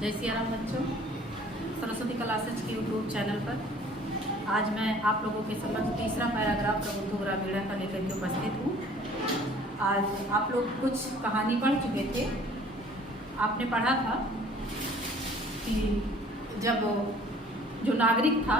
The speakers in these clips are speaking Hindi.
जय सिया राम बच्चों, सरस्वती क्लासेज के यूट्यूब चैनल पर आज मैं आप लोगों के समक्ष तीसरा पैराग्राफ प्रबुद्ध ग्रामीणा का लेकर के उपस्थित हूँ। आज आप लोग कुछ कहानी पढ़ चुके थे। आपने पढ़ा था कि जब जो नागरिक था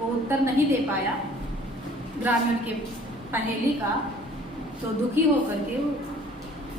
वो उत्तर नहीं दे पाया ग्रामीण के पहेली का, तो दुखी होकर के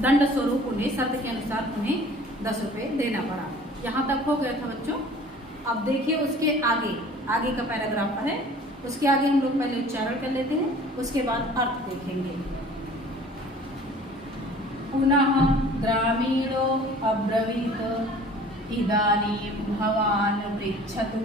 दंड स्वरूप उन्हें शर्त के अनुसार उन्हें 10 रुपये देना पड़ा। यहाँ तक हो गया था बच्चों। अब देखिए उसके आगे का पैराग्राफ है, उसके आगे हम लोग पहले उच्चारण कर लेते हैं, उसके बाद अर्थ देखेंगे। पुनः ग्रामीणो अब्रवीत इदानीं भवान् पृच्छतु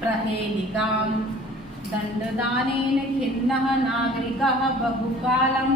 प्रहेलिकां दण्डदानेन खिन्नः नागरिकः बहुकालं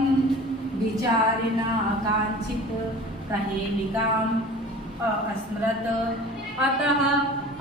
विचारिणा काञ्चित् प्रहेलिकाम् अस्मरत् अतः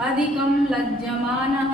अधिकं लज्जमानः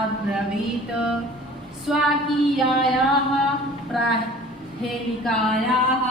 अब्रवीत् स्वकीयायाः प्रहेलिकायाः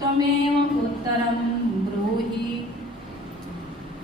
त्वमेव उत्तरं ब्रूहि।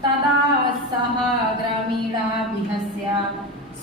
तदा सः ग्रामीणाभिहस्य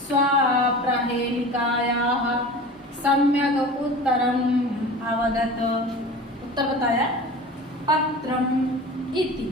स्वप्रहेलिकायाः सम्यक् उत्तरम् अवदत्। उत्तर बताया, पत्रम् इति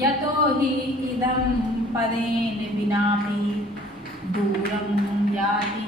यतो हि इदं पदेन विनापि दूरं याति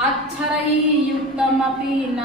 अक्षरैः युक्तमपि न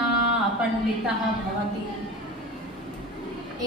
पण्डितः भवति।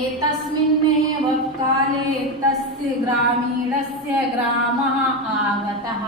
एतस्मिन्नेव काले तस्य ग्रामीणस्य ग्रामः आगतः।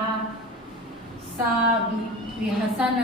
सा विहसन्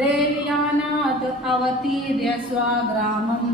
रेल्यानात् अवतीर्य स्वग्रामं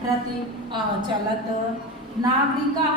प्रति अचलत्। नागरिकः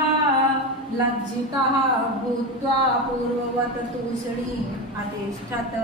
लज्जितः भूत्वा पूर्ववत् तूष्णीम् अतिष्ठत्।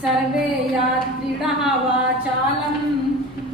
सर्वे यात्रिणः वाचालं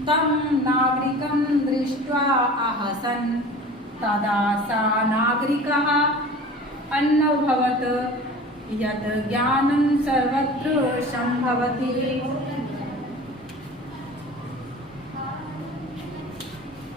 तं नागरिकं दृष्ट्वा अहसन्। तदा सा नागरिकः अन्वभवत् यत् ज्ञानं सर्वत्र सम्भवति।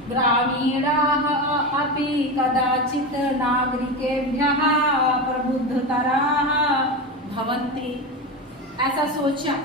ग्रामीणाः अपि कदाचित् नागरिकेभ्यः प्रबुद्धतराः भवन्ति। ऐसा सोचा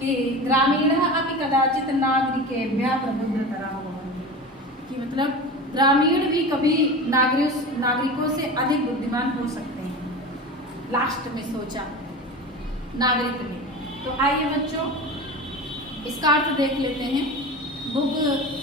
कि ग्रामीणाः अपि कदाचित् नागरिकेभ्यः प्रबुद्धतराः भवन्ति, कि मतलब ग्रामीण भी कभी नागरिकों से अधिक बुद्धिमान हो सकते हैं। लास्ट में सोचा नागरिक ने। तो आइए बच्चों इसका अर्थ देख लेते हैं। बुक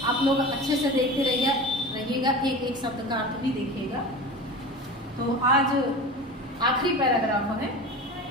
आप लोग अच्छे से देखते रहिएगा, एक एक शब्द का अर्थ भी देखिएगा। तो आज आखिरी पैराग्राफ है,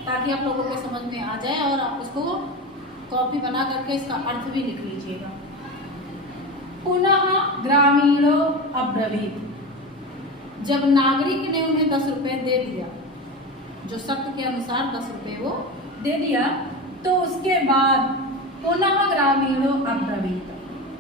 ताकि आप लोगों के समझ में आ जाए और आप उसको कॉपी बना करके इसका अर्थ भी लिख लीजिएगा। पुनः ग्रामीणो अब्रवीत, जब नागरिक ने उन्हें 10 रुपये दे दिया, जो शर्त के अनुसार 10 रुपये वो दे दिया, तो उसके बाद पुनः ग्रामीणो अब्रवीत,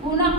पुनः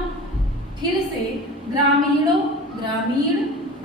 फिर से ग्रामीण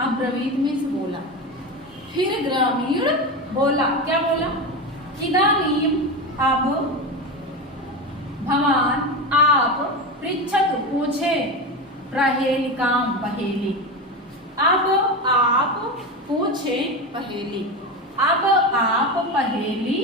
अब्रवीत में से बोला। फिर ग्रामीण बोला, क्या बोला? इदानीं अब भवान आप पृच्छतु पूछे प्रहेलिकां पहेली। अब आप पूछे पहेली। अब आप पहेली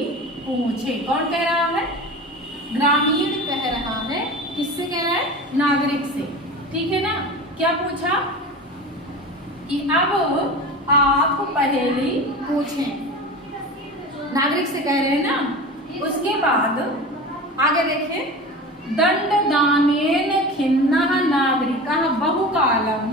पूछे। कौन कह रहा है? ग्रामीण कह रहा है। किससे कह रहा है? नागरिक से। ठीक है ना? क्या पूछा? कि अब आप पहेली पूछें। नागरिक से कह रहे हैं ना। उसके बाद आगे देखें, दंडदानेन खिन्नः नागरिकः बहुकालं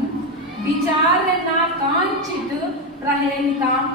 विचार्य न कांचित् प्रहेलिकाम्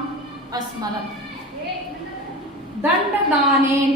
अस्मरत्। दंडदानेन,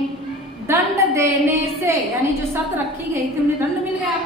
दंड देने से, यानी जो शर्त रखी गई थी उन्हें दंड मिल गया,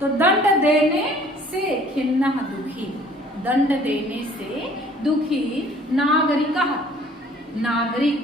तो दंड देने से खिन्नः दुखी, दंड देने से दुखी नागरिकः, नागरिक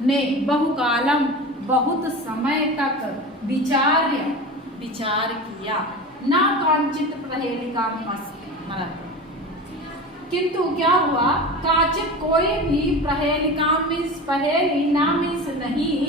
ने बहुकालम बहुत समय तक विचार किया, ना कांचित प्रहेलिकाम् अस्मरत्, किंतु क्या हुआ? काचित कोई भी प्रहेलिकां मीन्स पहेली, ना मीन्स नहीं,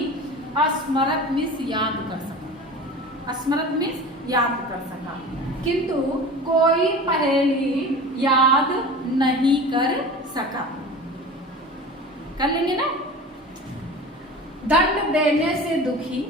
अस्मरत मीन्स याद कर सका। स्मृत मीन्स याद कर सका, किंतु कोई पहेली याद नहीं कर सका। कर लेंगे ना। दंड देने से दुखी,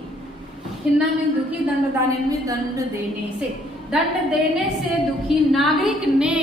खिन्ना में दुखी, दंड दाने में दंड देने से, दंड देने से दुखी नागरिक ने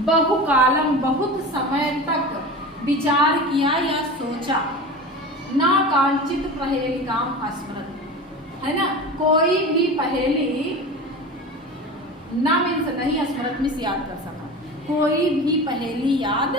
बहुकालम बहुत समय तक विचार किया या सोचा, ना कांचित पहेली काम स्मृत, है ना। कोई भी पहेली ना मीन्स नहीं, स्मृत में याद कर सका, कोई भी पहेली याद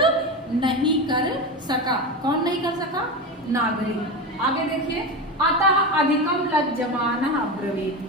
नहीं कर सका। कौन नहीं कर सका? नागरिक। आगे देखिए, अतः अधिकम लज्जमान अब्रवीत,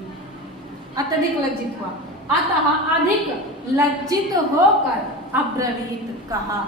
अत्यधिक लज्जित हुआ, अतः अधिक लज्जित होकर अब्रवीत कहा।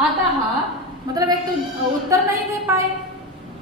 अतः मतलब एक तो उत्तर नहीं दे पाए,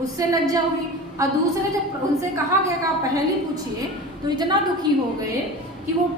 उससे लज्जा हुई, और दूसरे जब उनसे कहा गया कि आप पहेली पूछिए तो इतना दुखी हो गए कि वो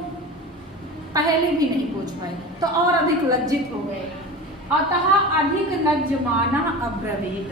पहेली भी नहीं पूछ पाए, तो और अधिक लज्जित हो गए। अतः अधिक लज्जमाना अब्रवीत,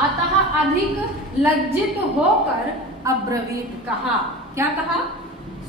अतः अधिक लज्जित होकर अब्रवीत कहा। क्या कहा?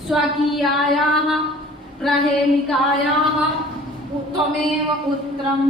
स्वकीयायाः प्रहेलिकायाः त्वमेव उत्तरं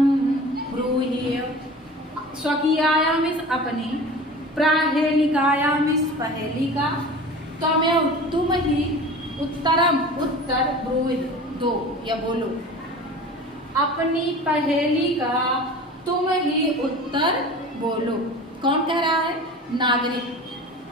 ब्रूहि। स्वकीयाया मीन्स अपनी, प्रहेलिकाया मीन्स पहेली का, त्वमेव तुम ही, उत्तरम उत्तर, ब्रूहि दो या बोलो। अपनी पहेली का तुम ही उत्तर बोलो। कौन कह रहा है? नागरिक।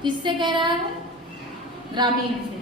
किससे कह रहा है? ग्रामीण से।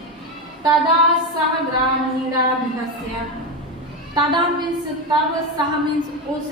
तदा सह ग्रामीणाभिहस्य, तदा मीन्स तब, सह मीन्स उस,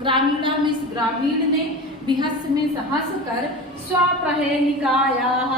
ग्रामीणा मीन्स ग्रामीण ने, विहस्य मीन्स हंसकर, स्वप्रहेलिकायाः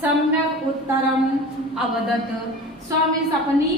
सम्यक उत्तरम अवदत। स्व मीन्स अपनी,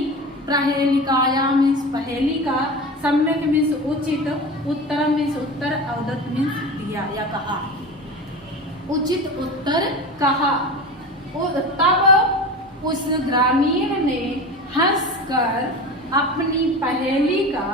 प्रहेलिकाया मीन्स पहेली का, सम्यक मीन्स उचित, उत्तरम मीन्स उत्तर, अवदत मीन्स दिया या कहा, उचित उत्तर कहा। तब उस ग्रामीण ने हंसकर अपनी पहेली का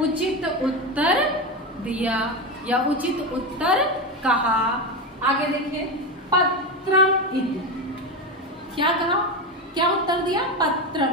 उचित उत्तर दिया या उचित उत्तर कहा। आगे देखिए, पत्रम इति, क्या कहा? क्या उत्तर दिया? पत्रम।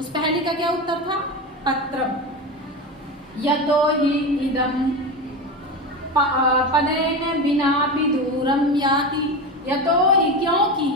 उस पहेली का क्या उत्तर था? पत्रम। यतो हि इदं पदेन विनापि दूरम याति। यतो ही, क्योंकि,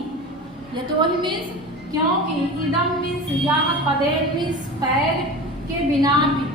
यतो ही मीन्स क्योंकि, इदम मीन्स यह, पदेन मीन्स पैर के बिना भी,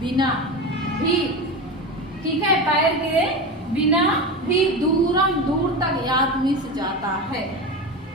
बिना भी, ठीक है, पैर के बिना भी, दूरम दूर तक, यात मीन्स जाता है,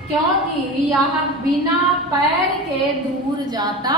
क्योंकि यह बिना पैर के दूर जाता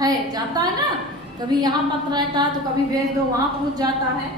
है। जाता है ना, कभी यहाँ पत्र रहता है तो कभी भेज दो वहां पहुंच जाता है।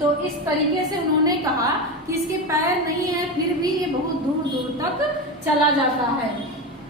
तो इस तरीके से उन्होंने कहा कि इसके पैर नहीं है फिर भी ये बहुत दूर दूर तक चला जाता है।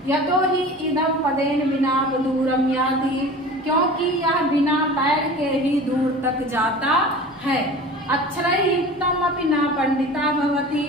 यतो ही इदम पदेन बिना दूरम याति, क्योंकि यह बिना पैर के ही दूर तक जाता है। अक्षरयुक्तम अपि न पंडिता भवति,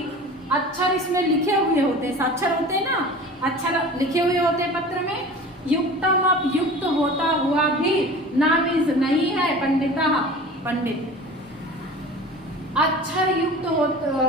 अक्षर इसमें लिखे हुए होते, साक्षर होते ना, अक्षर लिखे हुए होते पत्र में। युक्तम अप, युक्त होता हुआ भी, ना मीन्स नहीं है, पंडिता पंडित, अक्षर युक्त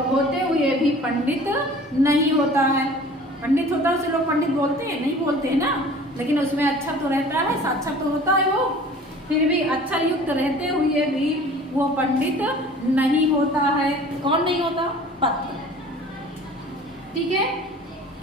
होते हुए भी पंडित नहीं होता है। पंडित होता है उसे लोग पंडित बोलते हैं, नहीं बोलते हैं ना, लेकिन उसमें अक्षर तो रहता है, साक्षर तो होता है वो, फिर भी अक्षर युक्त रहते हुए भी वो पंडित नहीं होता है। कौन नहीं होता? पत्र। ठीक है।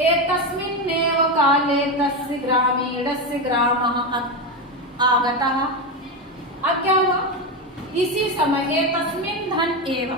एतस्मिन्नेव काले तस्य ग्रामीणस्य ग्रामः आगतः। अब क्या हुआ? इसी समय, एतस्मिन् धन एव,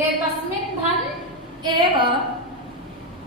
एतस्मिन् धन एव,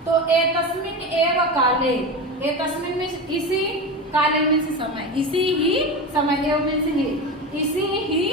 तो एतस्मिन् एव काले, एतस्मिन् मीन्स इसी, काले मीन्स समय, इसी ही समय, एव मीन्स ही, इसी ही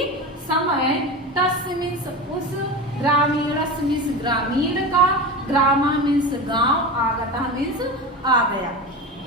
समय, तस्य मीन्स उस, ग्रामीणस्य मीन्स ग्रामीण का, ग्रामा मीन्स गांव, आगता मीन्स आ गया।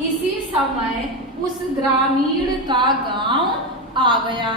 इसी समय उस ग्रामीण का गांव आ गया।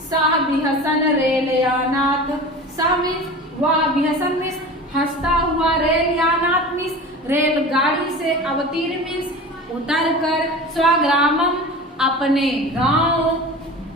सह विहसन रेलयानात्, सह मीन्स वह, विहसन मीन्स हंसता हुआ, रेलयानात् मीन्स रेलगाड़ी से, अवतीर्ण मीन्स उतर कर, स्वग्रामम अपने गांव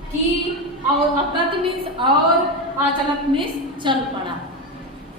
की, और अप्रत मीन्स और, अचलत मीन्स चल पड़ा।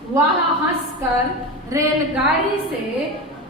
वह हंसकर रेलगाड़ी से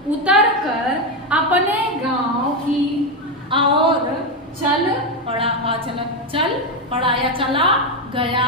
उतरकर अपने गांव की और चल पड़ा, चला, चल पड़ा या चला गया।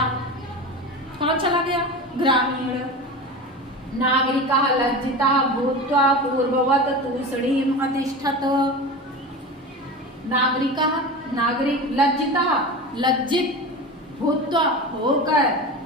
कौन चला गया? ग्रामीण। नागरिकः लज्जितः भूत्वा पूर्ववत् तूष्णीम् अतिष्ठत्। नागरिकः, नागरिक, लज्जितः, लज्जित, भूत्वा, होकर,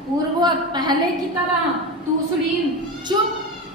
पूर्ववत्, पहले की तरह, तूष्णीम्, चुप,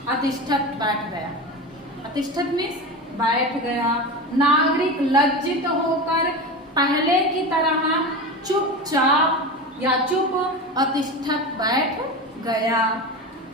अतिष्ठत, बैठ गया। अतिष्ठत मीन्स बैठ गया। नागरिक लज्जित होकर पहले की तरह चुपचाप या चुप, अतिष्ठत, बैठ गया।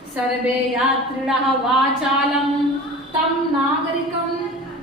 सर्वे यात्रिणः वाचालं तं नागरिकं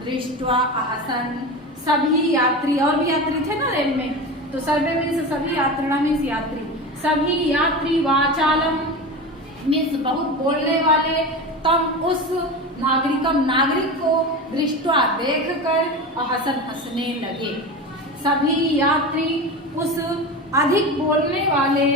दृष्ट्वा अहसन्। सभी यात्री, और भी यात्री थे ना रेल में, तो सर्वे मीन्स सभी, यात्रिणः मीन्स यात्री। सभी यात्री वाचालम मीन्स बहुत बोलने वाले, तम उस नागरिकम नागरिक को, दृष्टवा देखकर, अहसन हंसने लगे। सभी यात्री उस अधिक बोलने वाले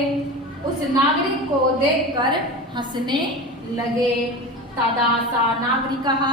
उस नागरिक को देखकर हंसने लगे। तदा सा नागरिकः,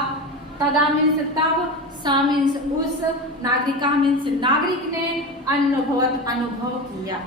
तदा मीन्स तब, सा मीन्स उस, नागरिका मीन्स नागरिक ने, अनुभवत अनुभव किया।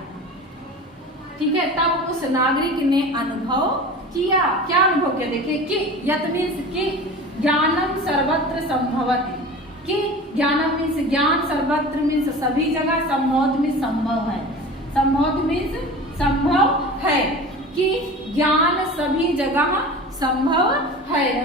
ठीक है, तब उस नागरिक ने अनुभव किया। क्या अनुभव किया? देखिए, कि यत मीन्स कि ज्ञानम सर्वत्र संभवति। कि ज्ञानम मीन्स ज्ञान, सर्वत्र मीन्स सभी जगह, संभव मीन्स संभव है। संभव मीन्स संभव है, कि ज्ञान सभी जगह संभव है।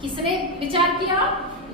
किसने विचार किया?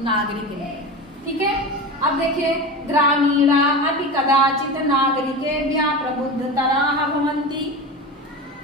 नागरिक ने। ठीक है, अब देखिए, ग्रामीणा अपि कदाचित नागरिकेभ्यः प्रबुद्धतराः भवन्ति।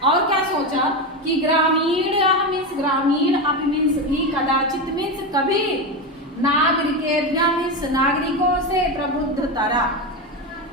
और क्या सोचा कि ग्रामीण मीन्स ग्रामीण, अपि मीन्स भी, कदाचित मीन्स कभी, नागरिकेभ्यः मीन्स नागरिकों से, प्रबुद्धतरा,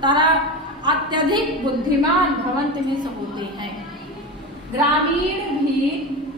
तरा अत्यधिक बुद्धिमान, भवन्ति मीन्स होते हैं। ग्रामीण भी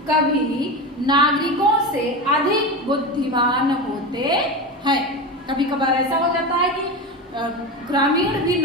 कभी नागरिकों से अधिक बुद्धिमान होते हैं। कभी कभार ऐसा हो जाता है कि ग्रामीण भी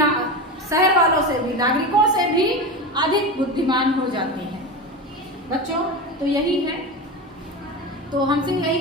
शहर वालों से भी, नागरिकों से भी अधिक बुद्धिमान हो जाते हैं। बच्चों, तो यही है, तो हमसे यही,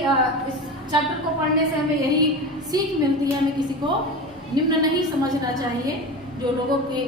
इस चैप्टर को पढ़ने से हमें यही सीख मिलती है, हमें किसी को निम्न नहीं समझना चाहिए। जो लोगों के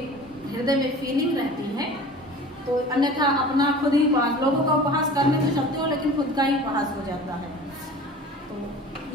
हृदय में फीलिंग रहती है, तो अन्यथा अपना खुद ही उपहास, लोगों का उपहास करने तो सकते हो, लेकिन खुद का ही उपहास हो जाता है। तो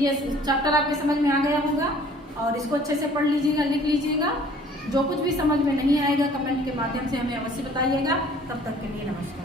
ये चैप्टर आपके समझ में आ गया होगा, और इसको अच्छे से पढ़ लीजिएगा, लिख लीजिएगा। जो कुछ भी समझ में नहीं आएगा, कमेंट के माध्यम से हमें अवश्य बताइएगा। तब तक के लिए नमस्कार।